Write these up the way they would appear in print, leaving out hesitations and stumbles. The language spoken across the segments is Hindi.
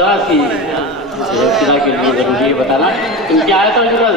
जरा सी इब्तिदा के लिए जरूरी है बताना। इनके आया था उनका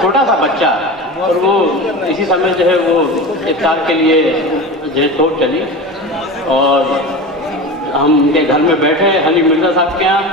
छोटा सा बच्चा, और वो इसी समय जो है वो इफ्तार के लिए जो है तोड़ चली, और हम उनके घर में बैठे हनी मिर्जा साहब के यहाँ,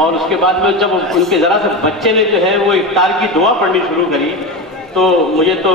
और उसके बाद में जब उनके ज़रा से बच्चे ने जो है वो इफ्तार की दुआ पढ़नी शुरू करी, तो मुझे तो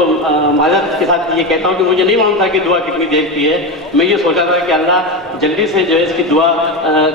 माज़रत के साथ ये कहता हूँ कि मुझे नहीं मालूम था कि दुआ कितनी देर की है। मैं ये सोचा था कि अल्लाह जल्दी से जो है इसकी दुआ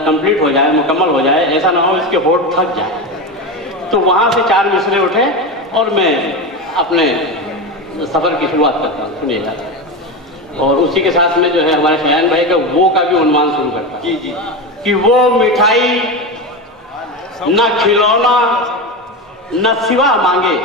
कंप्लीट हो जाए, मुकम्मल हो जाए, ऐसा ना हो इसके होठ थक जाए। तो वहाँ से 4 मिसरे उठे और मैं अपने सफ़र की शुरुआत करता हूँ, सुनिएगा। और उसी के साथ में जो है हमारे शयान भाई का वो का भी उन्वान शुरू करता जी जी, कि वो मिठाई न खिलौना न सिवा मांगे,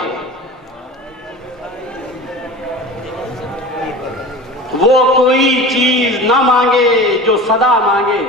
वो कोई चीज न मांगे जो सदा मांगे,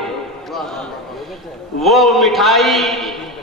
वो मिठाई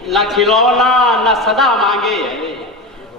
न खिलौना न सदा मांगे,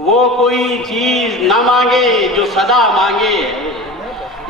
वो कोई चीज न मांगे जो सदा मांगे।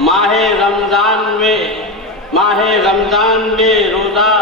माहे रमजान में रोजा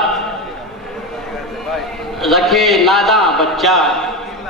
रखे नादा बच्चा,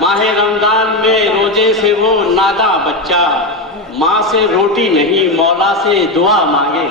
माहे रमजान में रोजे से वो नादा बच्चा, माँ से रोटी नहीं मौला से दुआ मांगे।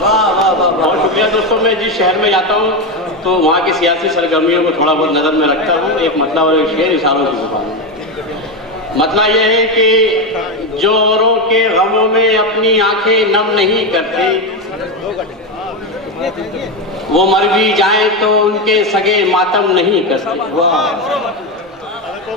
वाह वाह वाह, बहुत शुक्रिया दोस्तों। मैं जिस शहर में जाता हूँ तो वहाँ की सियासी सरगर्मियों को थोड़ा बहुत नज़र में रखता हूँ। एक मतलब और एक शेर इशारों की जुबान में। मतलब यह है कि जो औरों के गमों में अपनी आंखें नम नहीं करते, वो मर भी जाएं तो उनके सगे मातम नहीं करते।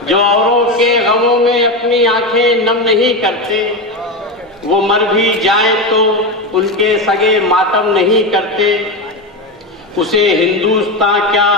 जो औरों के गमों में अपनी आंखें नम नहीं करते, वो मर भी जाएं तो उनके सगे मातम नहीं करते। उसे हिंदुस्तान क्या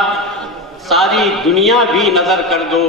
सारी दुनिया भी नजर कर दो,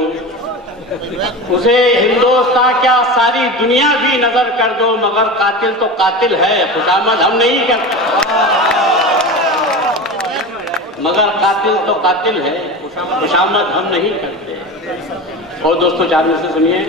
उसे हिंदुस्तान क्या सारी दुनिया भी नजर कर दो, मगर कातिल तो कातिल है, खुशामद हम नहीं करते। मगर कातिल तो कातिल है, खुशामद हम नहीं करते। और दोस्तों 4 में से सुनिए,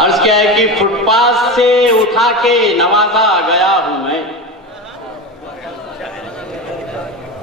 अर्ज क्या है कि फुटपाथ से उठा के नवाजा गया हूं मैं,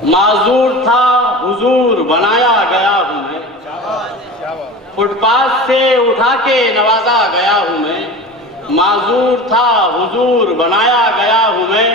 माजूर था हुजूर बनाया गया हूं मैं। फुटपाथ से उठा के नवाजा गया हूं मैं, माजूर था हुजूर बनाया गया हूं मैं।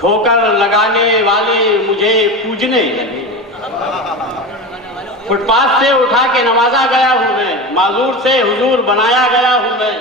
ठोकर लगाने वाले मुझे पूजने लगे, फुटपाथ से उठा के नवाजा गया हूं मैं, माजूर से हुजूर बनाया गया हूं मैं।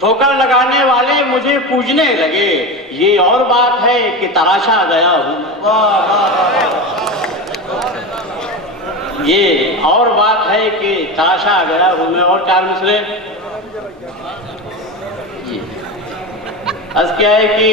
ठोकर लगाने वाले मुझे पूजने लगे, ये और बात है कि तराशा गया हूं। ये और बात है कि तराशा गया हूं मैं। और 4 मिसरे अर्ज क्या है कि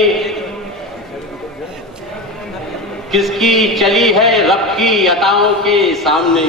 किसकी चली है रब की अताओं के सामने,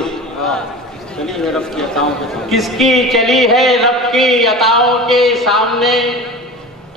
किसकी चली है रब की अताओं के सामने,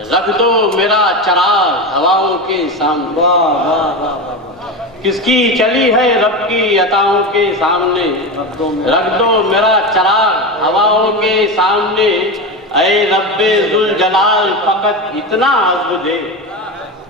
रख दो मेरा चराग हवाओं के सामने। किसकी चली है रब की अताओं के सामने, रख दो मेरा चराग हवाओं के सामने। ऐ रब्बे जुल जलाल फकत इतना अज़्म दे,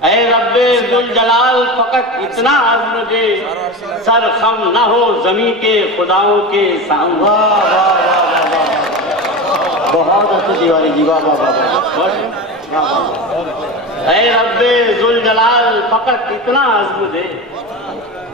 ऐ रब्बे जुल जलाल फकत इतना अज़्म दे, सर खम न हो जमी के खुदाओं के सामने। बहुत अच्छी दीवारी जी, वाह वाह। ऐ रब्बे जुल जलाल फकत इतना अज़्म दे,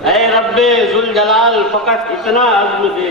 ऐ रब्बे जुल जलाल फकत इतना अज़्म दे,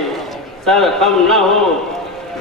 सर खम न हो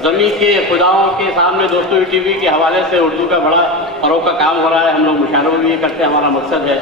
जमी के खुदाओं के सामने। दोस्तों टीवी के हवाले से उर्दू का बड़ा फरोग का काम हो रहा है। हम लोग मुशायरों में ये करते हैं। हमारा मकसद है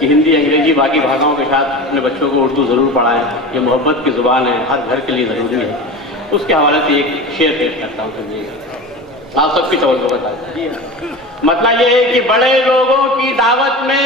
कि हिंदी अंग्रेजी बाकी भाषाओं के साथ अपने बच्चों को उर्दू ज़रूर पढ़ाएं। ये मोहब्बत की ज़ुबान है, हर घर के लिए ज़रूरी है। उसके हवाले से एक शेर पेश करता हूँ, समझिएगा। आप सबकी तवज्जो बता दीजिए। मतलब ये है कि बड़े लोगों की दावत में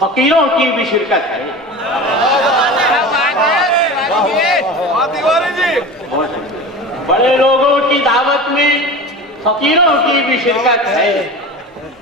फकीरों की भी शिरकत है। बड़े लोगों की दावत में फकीरों की भी शिरकत है।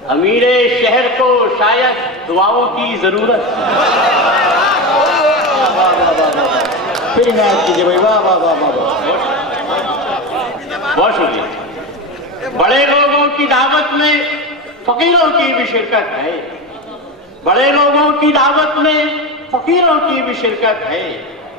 अमीरे शहर को शायद दुआओं की जरूरत है। फिर इनायत कीजिए भाई, वाह वाह वाह वाह, बहुत शुक्रिया। बड़े लोगों की दावत में फकीरों की भी शिरकत है। बड़े लोगों की दावत में फकीरों की भी शिरकत है।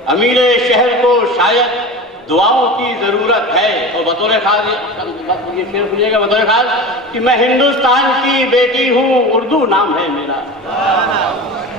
अमीरे शहर को शायद दुआओं की जरूरत है। और बतौर खास ये शेर सुनिएगा, बतौर खास कि मैं हिंदुस्तान की बेटी हूँ, उर्दू नाम है मेरा।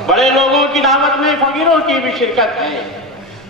बड़े लोगों की दावत में फकीरों की भी शिरकत है।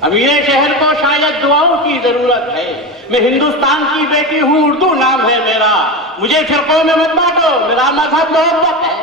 अमीरे शहर को शायद दुआओं की जरूरत है। मैं हिंदुस्तान की बेटी हूँ, उर्दू नाम है मेरा। मुझे फिरकों में मत बांटो, मेरा मजहब मोहब्बत है।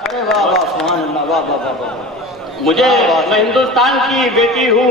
अरे वाह वाह, सुभान अल्लाह, वाह वाह वाह वाह। मुझे, मैं हिंदुस्तान की बेटी हूँ,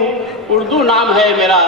उर्दू नाम है मेरा।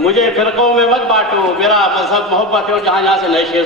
मुझे फिरकों में मत बांटो, मेरा मजहब मोहब्बत है। और जहाँ जहाँ से नए शेर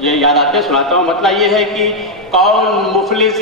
ये याद आते सुनाता हूँ। मतलब ये है कि कौन मुफलिस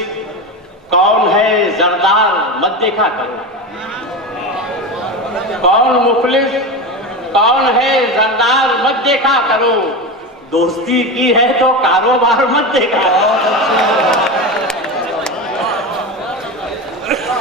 कौन है जरदार मत देखा करो। कौन मुफलिस कौन है जरदार मत देखा करो। दोस्ती की है तो कारोबार मत देखा।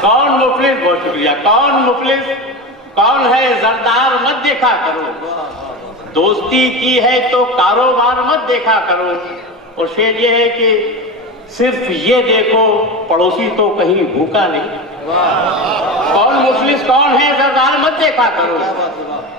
कौन मुफलिस, बहुत शुक्रिया। कौन मुफलिस कौन है जरदार मत देखा करो। दोस्ती की है तो कारोबार मत देखा करो। और शेर ये है कि सिर्फ ये देखो पड़ोसी तो कहीं भूखा नहीं। कौन मुफलिस कौन है जरदार मत देखा करो।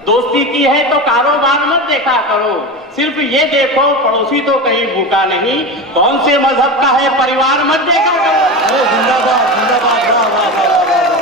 दोस्ती की है तो कारोबार मत देखा करो। सिर्फ ये देखो पड़ोसी तो कहीं भूखा नहीं। कौन से मजहब का है परिवार मत देखा करो। जिंदाबाद जिंदाबाद, वाह वाह वाह वाह,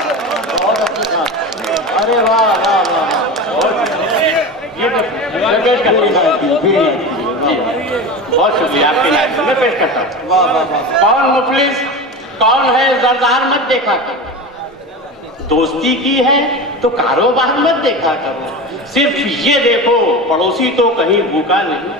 बहुत अच्छा था। अरे वाह वाह वाह, बहुत शुक्रिया आपके लाइन में पेश करता हूँ। वाह वाह वाह। कौन मुफलिस कौन है जरदार मत देखा करो। दोस्ती की है तो कारोबार मत देखा करो। सिर्फ ये देखो पड़ोसी तो कहीं भूखा नहीं।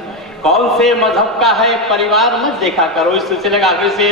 कौन से मजहब का है परिवार मत देखा करो। इस सिलसिले का आखिर से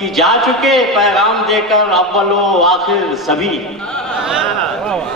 कि जा चुके पैगाम देकर अव्वलो आखिर सभी।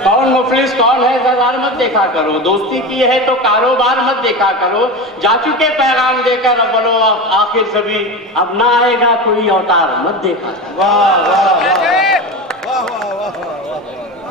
कौन मुफलिस कौन है जरदार मत देखा करो। दोस्ती की है तो कारोबार मत देखा करो। जा चुके पैगाम देकर अव्वलो आखिर सभी। अब ना आएगा कोई अवतार मत देखा करो। वाह वाह वाह,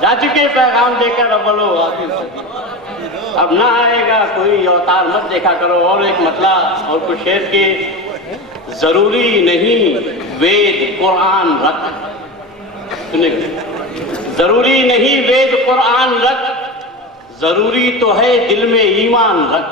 जा चुके पैगाम देकर अव्वलो आखिर सभी। अब ना आएगा कोई अवतार मत देखा करो। और एक मतलब और कुछ शेर के, जरूरी नहीं वेद कुरान रख। सुनेगा, जरूरी नहीं वेद कुरान रख। जरूरी तो है दिल में ईमान रख।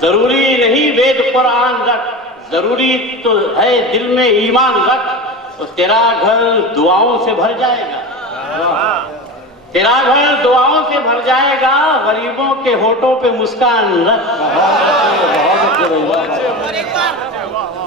जरूरी नहीं वेद कुरान रख। जरूरी तो है दिल में ईमान रख। तो तेरा घर दुआओं से भर जाएगा। तेरा घर दुआओं से भर जाएगा। गरीबों के होठों पे मुस्कान रख।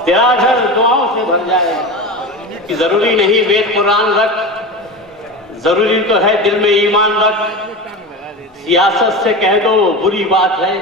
तेरा घर दुआओं से भर जाएगा। कि जरूरी नहीं वेद कुरान रख। जरूरी तो है दिल में ईमान रख। सियासत से कह दो बुरी बात है।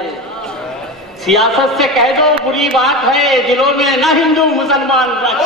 सियासत से कह दो बुरी बात है। दिलों में ना हिंदू मुसलमान रख।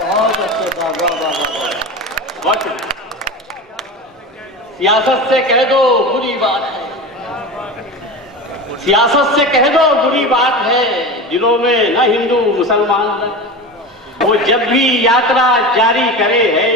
बहुत अच्छे था, वाह वाह वाह। सियासत से कह दो बुरी बात है। सियासत से कह दो बुरी बात है। दिलों में ना हिंदू मुसलमान रख। वो जब भी यात्रा जारी करे है,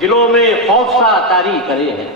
दिलों में खौफसा तारी करे है।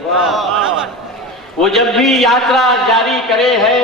वो जब भी यात्रा जारी करे है,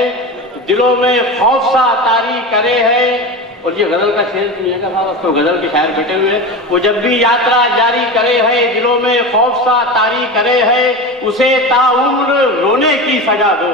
दिलों में खौफसा तारी करे है। और ये गजल का शेर सुनिएगा साहब, तो गजल के शायर बैठे हुए। वो जब भी यात्रा जारी करे है, दिलों में खौफसा तारी करे है। उसे ताउम्र रोने की सजा दो।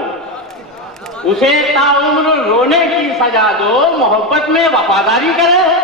उसे ताउम्र रोने की सजा दो। मोहब्बत में वफादारी करे है।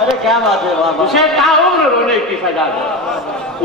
अरे क्या बात है, वाह। उसे ताउम्र रोने की सजा दो।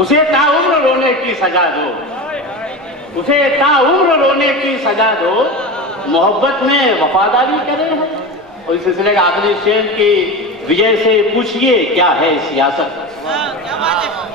उसे ताउम्र रोने की सजा दो। उसे ताउम्र रोने की सजा दो। मोहब्बत में वफादारी करे है। और इस सिलसिले का आखिरी शेर की, विजय से पूछिए क्या है सियासत।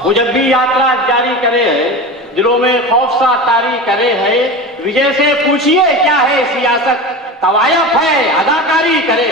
वो जब भी यात्रा जारी करे है, दिलों में खौफसा तारी करे है। विजय से पूछिए क्या है सियासत। तवायफ है अदाकारी करे।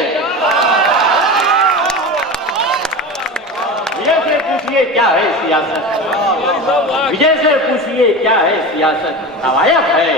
विजय से पूछिए क्या है सियासत। विजय से पूछिए क्या है सियासत। तवायफ है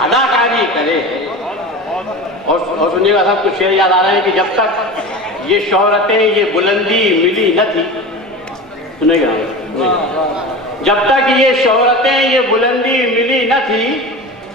अदाकारी करे। और सुनिएगा साहब, कुछ शेर याद आ रहे हैं कि जब तक ये शोहरतें ये बुलंदी मिली न थी। सुनेगा, जब तक ये शोहरतें ये बुलंदी मिली न थी,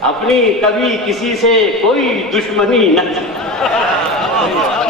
अपनी कभी किसी से कोई दुश्मनी न थी।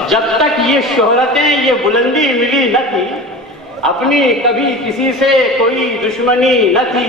जब तक ये शोहरतें ये बुलंदी मिली न थी, अपनी कभी किसी से कोई दुश्मनी न थी।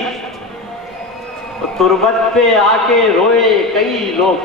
तुरबत पे आके रोए कई लोग।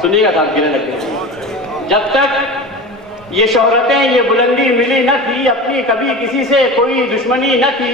सुनिएगा साहब, गिरे लगे। जब तक ये शोहरतें ये बुलंदी मिली न थी, अपनी कभी किसी से कोई दुश्मनी न थी।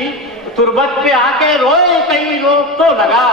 तुरबत पे आके रोए कई लोग तो लगा,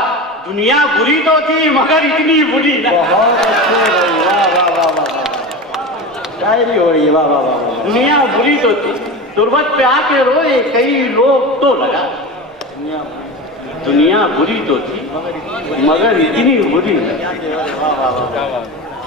दुनिया बुरी तो थी मगर इतनी बुरी न। बहुत अच्छे भाई, वाह वाह वाह वाह, शायरी हो रही है, वाह वाह वाह। दुनिया बुरी तो थी, तुरबत पे आके रोए कई लोग तो लगा, दुनिया बुरी तो थी मगर इतनी बुरी न।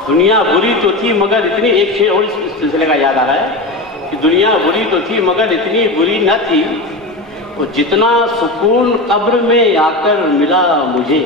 दुनिया बुरी तो थी मगर इतनी, एक शेर और इस सिलसिले का याद आ रहा है कि दुनिया बुरी तो थी मगर इतनी बुरी न थी। वो जितना सुकून कब्र में आकर मिला मुझे।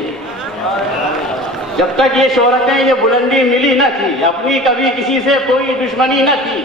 जब तक ये शोहरतें ये बुलंदी मिली न थी, अपनी कभी किसी से कोई दुश्मनी न थी।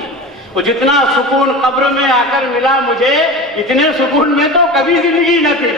वो जितना सुकून कब्र में आकर मिला मुझे, इतने सुकून में तो कभी जिंदगी न थी।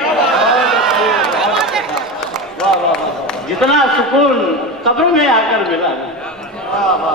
जितना सुकून कब्र में आकर मिला,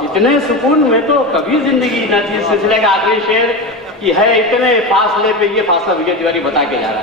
इतने सुकून में तो कभी जिंदगी न थी। सिलसिले का आखिरी शेर कि है इतने फासले पे, ये फासला विजय तिवारी बता के जा रहा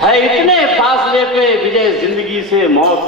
है इतने फासले पे विजय जिंदगी से मौत।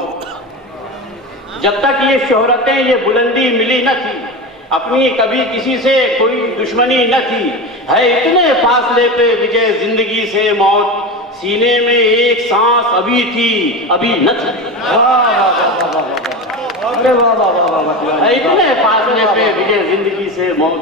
जब तक ये शोहरतें ये बुलंदी मिली न थी, अपनी कभी किसी से कोई दुश्मनी न थी। है इतने फासले पे विजय जिंदगी से मौत, सीने में एक सांस अभी थी अभी न थी। अरे वाह वाह वाह वाह, है इतने फासले पे विजय जिंदगी से मौत।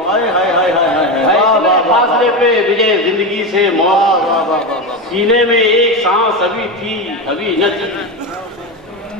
फासले पे विजय जिंदगी से मौत, सीने में एक सांस अभी थी अभी न थी।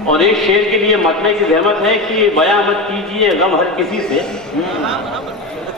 और एक शेर के लिए मतले की जहमत है कि बयां मत कीजिए गम हर किसी से,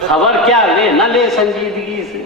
खबर क्या ले न ले संजीदगी से।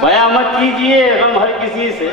बयां मत कीजिए गम हर किसी से,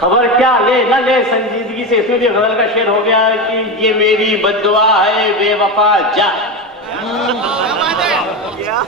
खबर क्या ले न ले संजीदगी से। इसमें भी गजल का शेर हो गया कि ये मेरी बद्दुआ है बेवफा जा।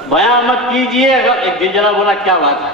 बयां मत कीजिए, एक दिल जला बोला, क्या बात है।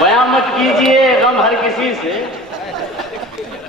बयां मत कीजिए गम हर किसी से,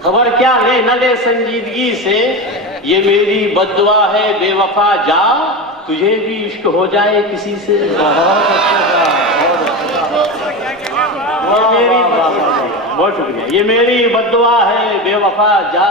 खबर क्या ले न ले संजीदगी से। ये मेरी बद्दुआ है बेवफा जा, तुझे भी इश्क हो जाए किसी से। बहुत शुक्रिया। ये मेरी बद्दुआ है बेवफा जा,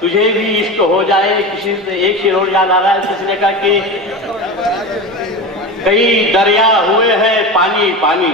तुझे भी इश्क हो जाए किसी से। एक शेर और याद आ रहा है किसने कहा कि कई दरिया हुए हैं पानी पानी।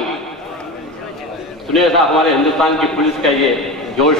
सुनिए साहब, हमारे हिंदुस्तान की पुलिस का ये जोश,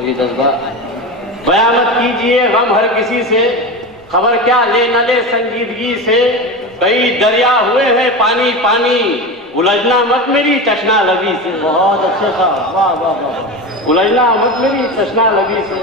ये जज्बा। बयां मत कीजिए गम हर किसी से, खबर क्या ले न ले संजीदगी से। कई दरिया हुए हैं पानी पानी, उलझना मत मेरी चश्ना लबी से। बहुत अच्छे साहब, वाह वाह वाह। उलझना मत मेरी चश्ना लबी से।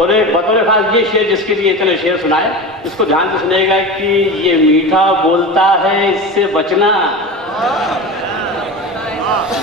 और एक बतौर खास ये शेर जिसके लिए इतने शेर सुनाए, इसको ध्यान से सुनेगा कि ये मीठा बोलता है इससे बचना।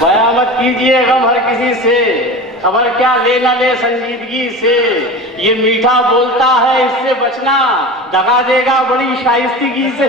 बयां मत कीजिए गम हर किसी से, खबर क्या ले न ले संजीदगी से। ये मीठा बोलता है इससे बचना, दगा देगा बड़ी शाइस्तगी से।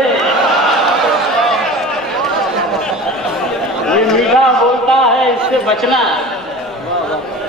ये मीठा बोलता है इससे बचना,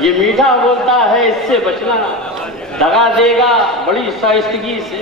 ये मीठा बोलता है इससे बचना, दगा देगा बड़ी शाइस्तगी से।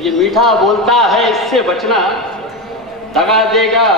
ये मीठा बोलता है इससे बचना, दगा देगा।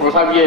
और साहब ये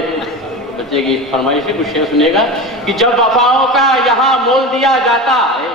बच्चे की फरमाइश है, कुछ शेर सुनेगा कि जब वफाओं का यहाँ मोल दिया जाता है,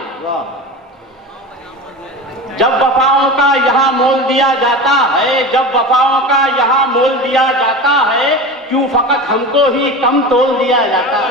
जब वफाओं का यहाँ मोल दिया जाता है, जब वफाओं का यहाँ मोल दिया जाता है, क्यों फकत हमको ही कम तोल दिया जाता है।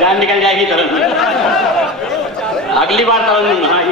जान निकल जाएगी तरन्नुम, अगली बार तरन्नुम। हाँ,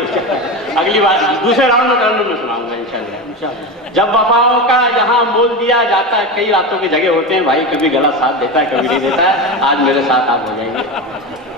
अगली बार दूसरे राउंड में तरन्नुम में सुनाऊंगा इंशाल्लाह। जब वफाओं का यहाँ मोल दिया जाता है, कई रातों की जगह होते हैं भाई, कभी गला साथ देता है कभी नहीं देता है। आज मेरे साथ आप हो जाएंगे।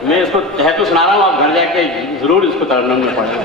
मैं इसको तो सुना रहा हूँ, आप घर जाके जरूर इसको तरन्नुम में पढ़ें।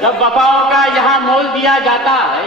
जब वफाओं का यहाँ मोल दिया जाता है,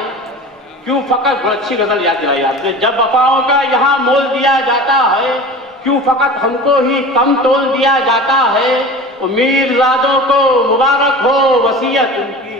क्यों फकत, अच्छी गजल याद दिलाई आपने। जब वफाओं का यहाँ मोल दिया जाता है, क्यों फकत हमको ही कम तोल दिया जाता है। मीरजादों को मुबारक हो वसीयत उनकी,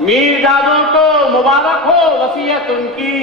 मीरजादों को मुबारक हो वसीयत उनकी,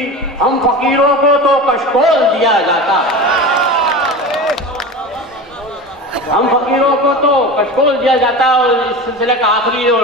हम फकीरों को तो कशकोल दिया जाता, हम फकीरों को तो कशकोल दिया जाता। और इस सिलसिले का आखिरी और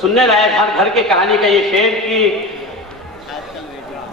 सुनने लायक हर घर की कहानी का ये शेर कि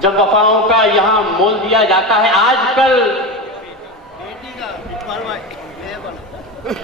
जब वफाओं का यहाँ मोल दिया जाता है, आजकल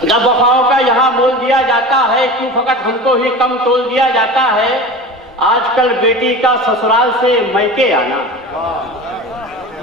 जब वफाओं का यहाँ मोल दिया जाता है, क्यों फकत हमको ही कम तोल दिया जाता है। आजकल बेटी का ससुराल से मैके आना,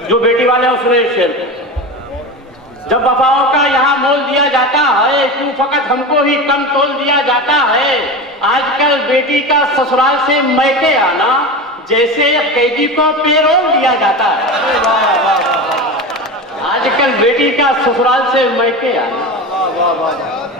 जो बेटी वाले हैं उसने शेर को, जब वफाओं का यहाँ मोल दिया जाता है, क्यों फकत हमको ही कम तोल दिया जाता है। आजकल बेटी का ससुराल से मैके आना, जैसे कैदी को पेरोल दिया जाता है। आजकल बेटी का ससुराल से मैके आना,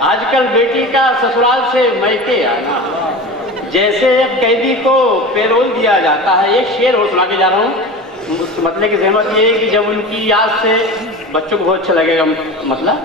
आजकल बेटी का ससुराल से मैके आना, जैसे एक कैदी को पेरोल दिया जाता है। एक शेर और सुना के जा रहा हूँ, मतलब की सहमत ये है कि जब उनकी याद से बच्चों को बहुत अच्छा लगेगा, मतलब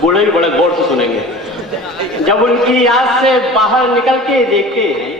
बूढ़े भी बड़े गौर से सुनेंगे। जब उनकी याद से बाहर निकल के देखते हैं,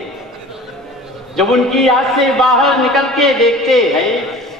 जब उनकी याद से बाहर निकल के देखते हैं,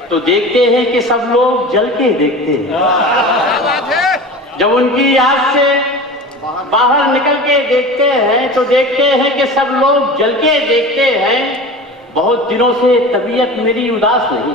तो देखते हैं कि सब लोग जल के देखते हैं। जब उनकी याद से बाहर निकल के देखते हैं, तो देखते हैं कि सब लोग जल के देखते हैं। बहुत दिनों से तबीयत मेरी उदास नहीं।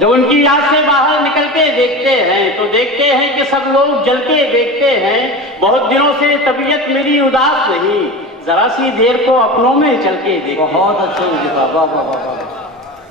जब उनकी याद से बाहर निकल के देखते हैं, तो देखते हैं कि सब लोग जल के देखते हैं। बहुत दिनों से तबीयत मेरी उदास नहीं, जरा सी देर को अपनों में चल के देखते। बहुत अच्छे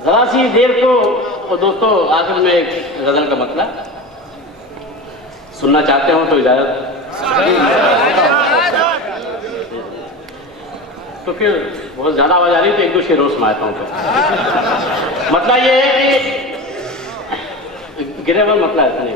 जरा सी देर को। और दोस्तों आखिर में एक गजल का मतलब सुनना चाहते हो तो इजाजत, तो फिर बहुत ज्यादा आवाज आ रही है तो एक दो शेर सुनाता हूँ। मतलब ये है कि गिरेबल मतलब ऐसा नहीं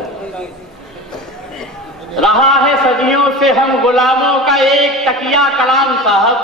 रहा है सदियों से हम गुलामों का एक तकिया कलाम साहब,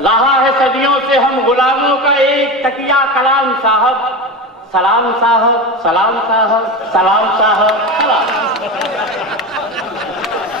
रहा है सदियों से हम गुलामों का एक तकिया कलाम साहब। सलाम साहब, सलाम साहब, सलाम साहब, सलाम।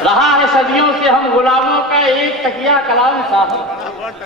रहा है सदियों से हम गुलामों का एक तकिया कलाम साहब।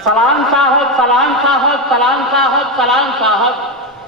सलाम साहब, सलाम साहब, सलाम साहब, सलाम साहब।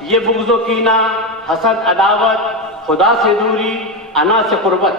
ये बुग़्ज़ो कीना, हसद, अदावत, खुदा से दूरी, अना से कुर्बत।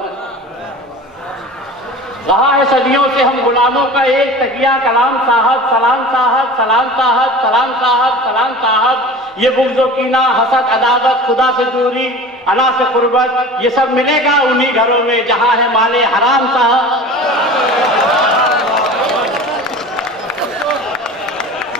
रहा है सदियों से हम गुलामों का एक तकिया कलाम साहब। सलाम साहब, सलाम साहब, सलाम साहब, सलाम साहब। ये बुग़्ज़ो कीना, हसद, अदावत, खुदा से दूरी, अना से कुर्बत, ये सब मिलेगा उन्हीं घरों में जहां है माले हराम साहब।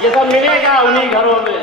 ये सब मिलेगा उन्हीं घरों में।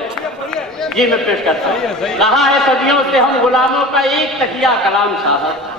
ये मैं पेश करता हूँ। रहा है सदियों से हम गुलामों का एक तकिया कलाम साहब।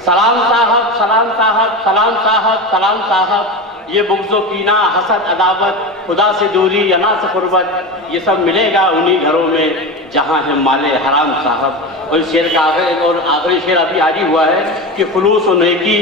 सलाम साहब, सलाम साहब, सलाम साहब, सलाम साहब। ये बुग़्ज़ो कीना, हसद, अदावत, खुदा से दूरी, अना से कुर्बत, ये सब मिलेगा उन्हीं घरों में जहाँ है माले हराम साहब। और इस शेर का आखिरी शेर अभी आज ही हुआ है कि खुलूस व नेकी,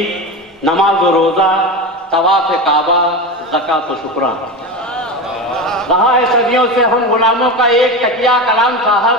नमाज व रोज़ा, तवाफ़ काबा, ज़कात व शुक्रान। रहा है सदियों से हम गुलामों का एक तकिया कलाम साहब।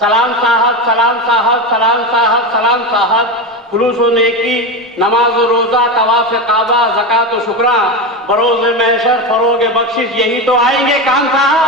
सलाम साहब, सलाम साहब, सलाम साहब, सलाम साहब। खुलूस व नेकी, नमाज व रोज़ा, तवाफ़ काबा, ज़कात व शुक्रान, बरोज़ महशर, फरोग़ बख्शिश, यही तो आएंगे काम साहब।